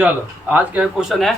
चलो आज का क्वेश्चन है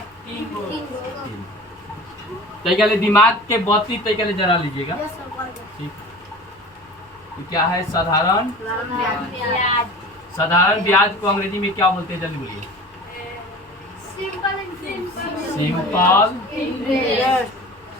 तय दिमाग के बत्ती तय जरा लीजिएगा। ठीक, तो क्या है साधारण ब्याज को अंग्रेजी में क्या बोलते हैं, जल्दी बोलिए।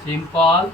सिंपल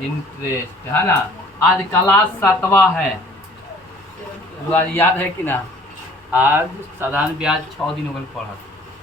इंटरेस्ट, है ना। आज क्लास 7वां है, याद है कि ना। आज साधारण ब्याज 6 दिन हो गए पढ़ा।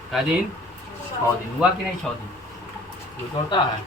क्या दिन? 6 दिन हुआ कि नहीं? 6 दिन जोड़ता है?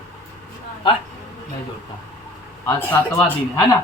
नहीं जोड़ता। आज 7वां दिन है ना।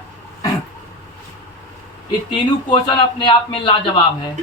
ये तीनों क्वेश्चन अपने आप में लाजवाब है।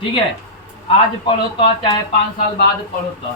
ठीक है, आज पढ़ो तो चाहे 5 साल बाद पढ़ो तो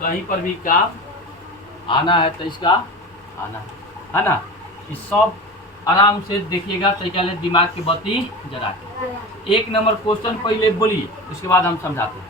कहीं पर भी काम आना है, तो इसका आना है ना। इस सब आराम से देखिएगा, तरीका ले दिमाग की बत्ती जरा के। 1 नंबर क्वेश्चन पहले बोलिए, उसके बाद हम समझाते हैं।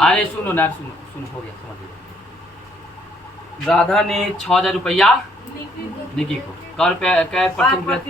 अरे सुनो ना, सुनो हो गया, समझ गया। राधा ने 6000 रुपया निकी को क्या परसेंट ब्याज?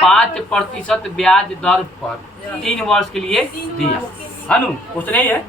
5% ब्याज दर पर 3 वर्ष के लिए दिया, है ना। क्वेश्चन यही है।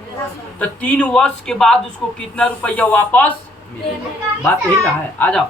तो 3 वर्ष के बाद उसको कितना रुपया वापस मिलेगा? बात यही ना है। आ जाओ,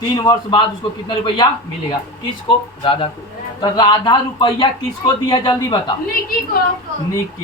3 वर्ष बाद उसको कितना रुपया मिलेगा? किसको? राधा को। तो राधा रुपया किसको दिया, जल्दी बताओ। निकी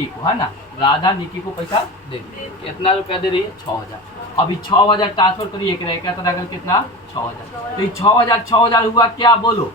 को, है ना। राधा निकी को पैसा दे रही। कितना रुपया दे रही है? 6000। अभी 6000 ट्रांसफर करिए, कितना? 6000। तो ये 6000 हुआ क्या, बोलो?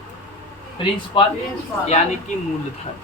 प्रिंसिपल यानी कि मूलधन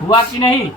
हुआ कि नहीं।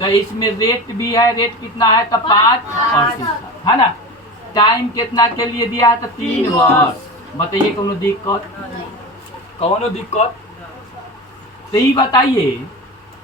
तो इसमें रेट भी है, रेट कितना है? तो 5%, है ना। टाइम कितना के लिए दिया है? तो 3 वर्ष। बताइए कोनो दिक्कत? तो ये बताइए,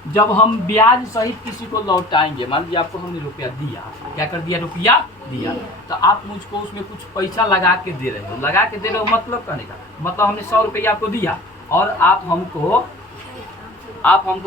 जब हम ब्याज सहित किसी को लौटाएंगे, मान लीजिए आपको हमने रुपया दिया, क्या कर दिया? रुपया दिया, तो आप मुझको उसमें कुछ पैसा लगा के दे रहे हो। मतलब कहने का मतलब हमने 100 रुपया आपको दिया और आप हमको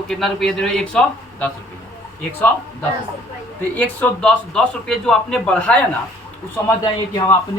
कितना रुपया दे रहे हो? 110 रुपया। 110 रुपये। तो 110 रुपये जो आपने बढ़ाया ना, वो समझ जाएंगे कि हम आप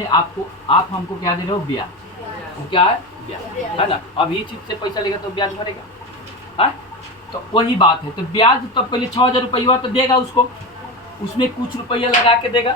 हमको क्या दे रहे हो? ब्याज। वो क्या है? ब्याज, है ना। अब ये चीज से पैसा लेगा तो ब्याज भरेगा, है। तो वही बात है। तो ब्याज तो पहले 6000 रुपया तो देगा उसको, उसमें कुछ रुपया लगा के देगा,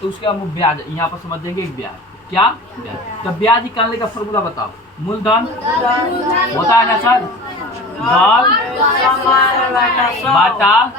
तो उसके बाद ब्याज यहाँ पर समझ जाएंगे ब्याज। क्या? ब्याज। तो ब्याज निकालने का फॉर्मूला बताओ। मूलधन होता है ना सर, दर बाटा,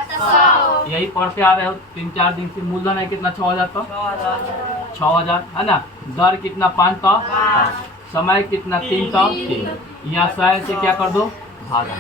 यही पढ़ते आ रहे हो 3-4 दिन से। मूलधन है कितना? 6000। तो 6000, है ना। दर कितना? 5 तो समय कितना? 3 तो 3। यहाँ 100 से क्या कर दो? भागा।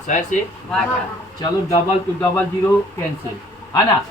100 से भागा। चलो डबल टू डबल 0 कैंसिल, है ना।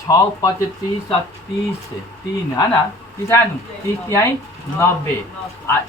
6 5 30 30 3, है ना। 30 3 90।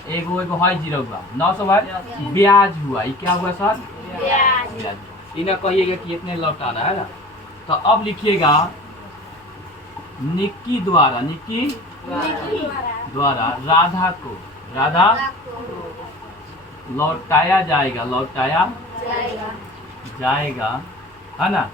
एगो है 0 हुआ, 900 है ब्याज हुआ। ये क्या हुआ सर? ब्याज। इन्हें कहिएगा कि इतने लौटाना, है ना। तो अब लिखिएगा निक्की द्वारा राधा को लौटाया जाएगा, है ना।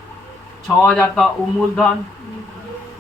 6000 का मूलधन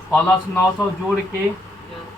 प्लस 900 जोड़ के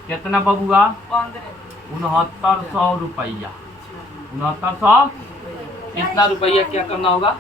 कितना बबुआ? 6900 रुपया। 6900 कितना रुपया क्या करना होगा?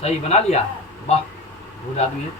सही बना लिया, वाह बहुत आदमी है।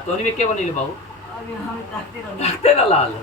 तोनी में क्या बनी ले बाबू? ताकते ना लाल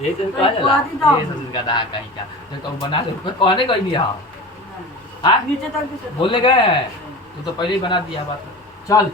ये तो कहा जाला ये सब गधा कहीं का तो बना ले कहने कोई नहीं। हां नीचे तक बोलने गए, तू तो पहले ही बना दिया बात। चल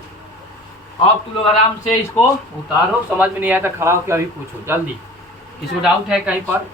अब तू लोग आराम से इसको उतारो, समझ में नहीं आया तो खड़ा होकर अभी पूछो जल्दी। किसी डाउट है कहीं पर?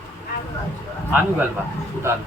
आनू गलबा उतारो।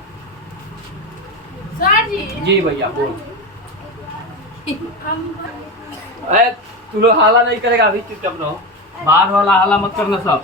सर जी भैया बोल। अरे तू लोग हाला नहीं करेगा, अभी चुपचाप रहो, बाहर वाला हाला मत करना। सब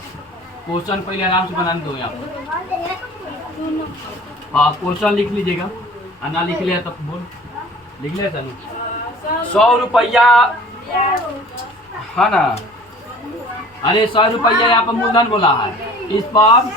क्वेश्चन पहले आराम से बनाने दो। यहाँ हाँ क्वेश्चन लिख लीजिएगा, ना लिख लिया तब बोल। लिख लिया चलो। 100 रुपया, है ना। अरे 100 रुपया यहाँ पर मूलधन बोला है, इस पर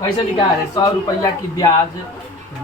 कैसे लिखा है? 100 रुपया की ब्याज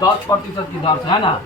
10% की दर से, है ना।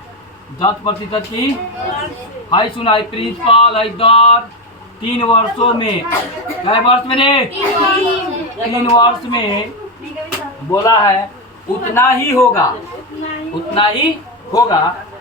10% की है, सुना है प्रिंसिपल है दर 3 वर्षों में। क्या वर्ष में रे? 3 वर्ष में बोला है उतना ही होगा,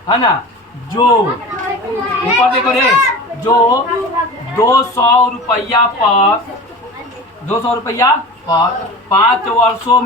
है ना। जो ऊपर देखो रे, जो 200 रुपया पर 200 रुपया पर 5 वर्षों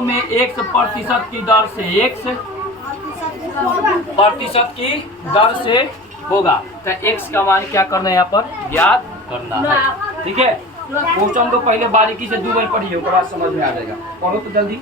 में 1% की दर से 1% की दर से होगा। तो x का मान क्या करना है यहाँ पर ज्ञात करना है। ठीक है, क्वेश्चन को पहले बारीकी से 2 बार पढ़िए, उसके बाद समझ में आ जाएगा। पढ़ो तो जल्दी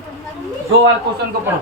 2 बार क्वेश्चन को पढ़ो।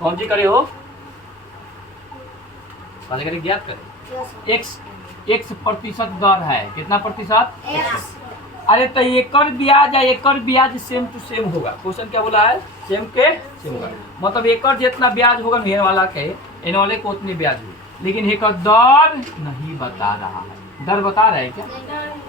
कौन सी करे हो, करे ज्ञात करे। x प्रतिशत दर है, कितना प्रतिशत? अरे तो एकर ब्याज या एकर ब्याज सेम टू सेम होगा। क्वेश्चन क्या बोला है? सेम के सेम होगा, मतलब एकर जितना ब्याज होगा इन वाला के इन वाले को उतनी ब्याज होगी, लेकिन एकर दर नहीं बता रहा है। दर बता रहा है क्या?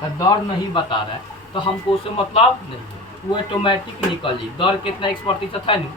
तो दर नहीं बता रहा है तो हमको उससे मतलब नहीं है, वो ऑटोमेटिक निकली। दर कितना 1% है नहीं,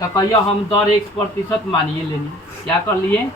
तो कहिए हम दर 1% मानिए लेनी। क्या कर लिए?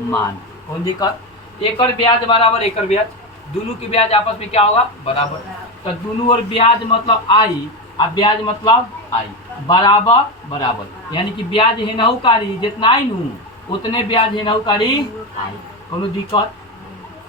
मान। कौन दिक्कत? एकर ब्याज बराबर एकर ब्याज, दोनों की ब्याज आपस में क्या होगा? बराबर। तो दोनों और ब्याज मतलब आई और ब्याज मतलब आई, बराबर बराबर, यानी कि ब्याज है नहुकारी जितना आई नू उतने ब्याज है नहुकारी आई। कोनो दिक्कत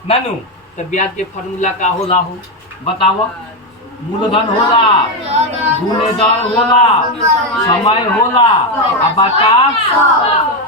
ना नू? तो ब्याज के फॉर्मूला का होला हो बताओ? मूलधन होला, गुणे दर होला, समय होला आ बटा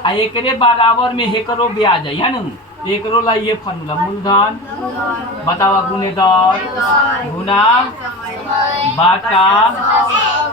आ एकरे बराबर में हेकरो ब्याज है ना। एकरो ला ये फॉर्मूला मूलधन बतावा गुणे दर गुना बाटा,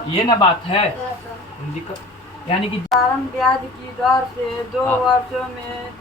ये ना बात है। यानी कि प्रारंभ ब्याज की दर से 2 वर्षों में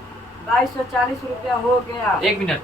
2240 रुपया हो गया। 1 मिनट,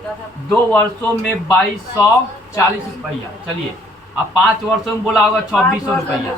2 वर्षों में 2240 रुपया। चलिए अब 5 वर्षों में बोला होगा 2600 रुपया।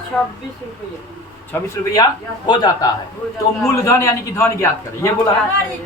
26 रुपया हो जाता है। तो मूलधन यानी कि धन ज्ञात करें, ये बोला है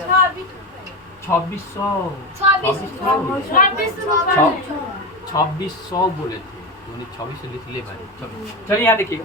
2600 बोले थे, 2600 लिख ले भाई। चलिए यहाँ देखिए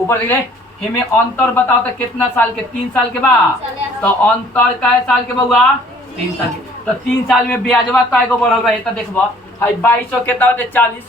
ऊपर देख रहे हमें अंतर बताओ तो कितना साल के? 3 साल के बाद। तो अंतर कै साल के बउआ? 3 साल के। तो 3 साल में ब्याजवा कै गो बढ़ल रहे? तो देखबो हाई 2200 कितना होते? 40,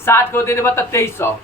60 को दे देबो तो 2300,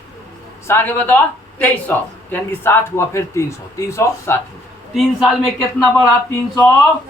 60 के बताओ 2300, यानी कि 60 हुआ फिर 300, 360। 3 साल में कितना बढ़ा? 360।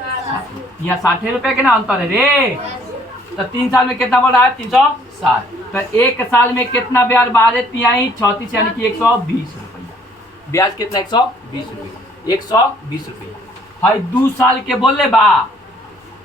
यहाँ 60 रुपए के ना अंतर है रे। तो 3 साल में कितना बढ़ा है? 360। तो 1 साल में कितना ब्याज? 12×3=36, यानी कि 120 रुपया। ब्याज कितना? 120 रुपया। 120 रुपया। हाई 2 साल के बोले बा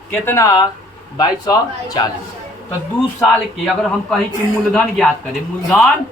कितना? 2240। तो 2 साल के अगर हम कहीं कि मूलधन ज्ञात करें, मूलधन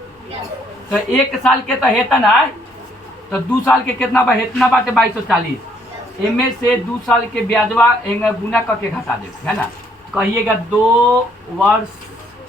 तो 1 साल के तो हेता ना, तो 2 साल के कितना बा? हेतना बाटे 2240। इनमें से 2 साल के ब्याजवा गुना करके घटा दे, है ना। कहिएगा 2 वर्ष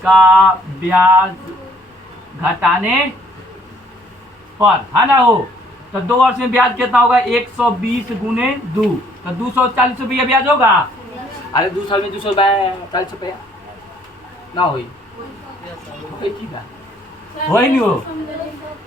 का ब्याज घटाने पर, है ना हो। तो 2 वर्ष में ब्याज कितना होगा? 120 गुने 2, तो 240 रुपया ब्याज होगा। अरे 2 साल में 240 रुपया ना होई नहीं हो।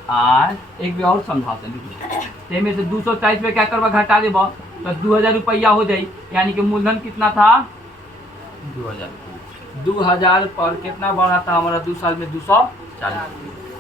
आज एक भी और समझाते हैं में से 240 पे क्या करवा? घटा देबो तो 2000 रुपया हो जाई, यानी कि मूलधन कितना था? 2000 पर कितना बढ़ा था हमारा? 2 साल में 240,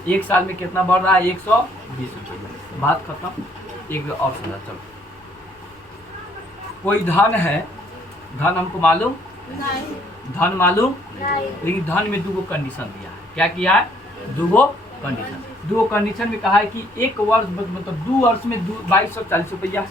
1 साल में कितना बढ़ रहा है? 120 रुपया। बात खत्म। एक और समझा। चलो, कोई धन है, धन हमको मालूम नहीं, धन मालूम नहीं, लेकिन धन में 2 कंडीशन दिया है। क्या किया है? 2 कंडीशन। 2 कंडीशन में कहा है कि 1 वर्ष मतलब 2 वर्ष में 2240 रुपया,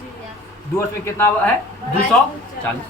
2 वर्ष में कितना है? 240।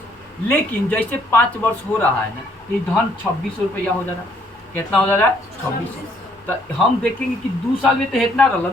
लेकिन जैसे 5 वर्ष हो रहा है ना, ये धन 2600 रुपया हो जा रहा है। कितना हो जा रहा है? 2600। तो हम देखेंगे कि 2 साल में तो इतना रहा ना,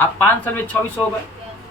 आप 5 साल में 2600 हो गए,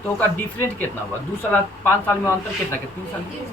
तो उसका डिफरेंट कितना हुआ? 2 साल 5 साल में अंतर कितना? 3 साल में।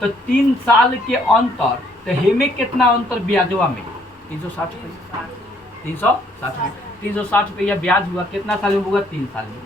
तो 3 साल के अंतर, तो हेमे कितना अंतर ब्याजवा में? 360 रुपया। 360 रुपया, 360 रुपया ब्याज हुआ। कितना साल में होगा? 3 साल में।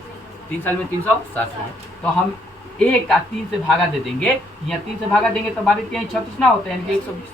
3 साल में 360 रुपया। तो हम 1 का 3 से भागा दे देंगे, यहाँ 3 से भागा देंगे तो 12×3=36 ना होता है, यानी कि 120।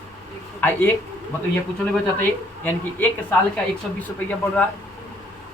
एक मतलब ये कुछ नहीं बचाता है, यानी कि 1 साल का 120 रुपया बढ़ रहा है।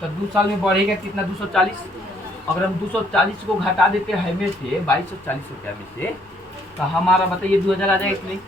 तो 2 साल में बढ़ेगा कितना? 240। अगर हम 240 को घटा देते हैं में से 2240 रुपया में से, तो हमारा बताइए 2000 आ जाएगा कि नहीं?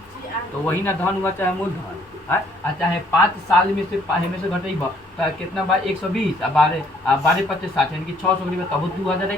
तो वही ना धन हुआ, चाहे मूलधन है, चाहे 5 साल में से घटे तो कितना बा? 120 और 12×5=60, यानी कि 600 रुपया, तब 2000 आई।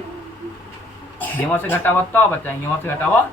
यहाँ से घटावा तो बताएंगे, यहाँ से घटावा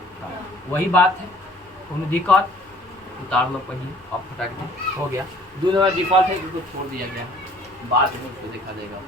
वही बात है। कोनो दिक्कत उतार लो पहिए, अब फटाक दे, हो गया। 2 नंबर डिफॉल्ट है, इसको छोड़ दिया गया, बाद में उसको देखा जाएगा।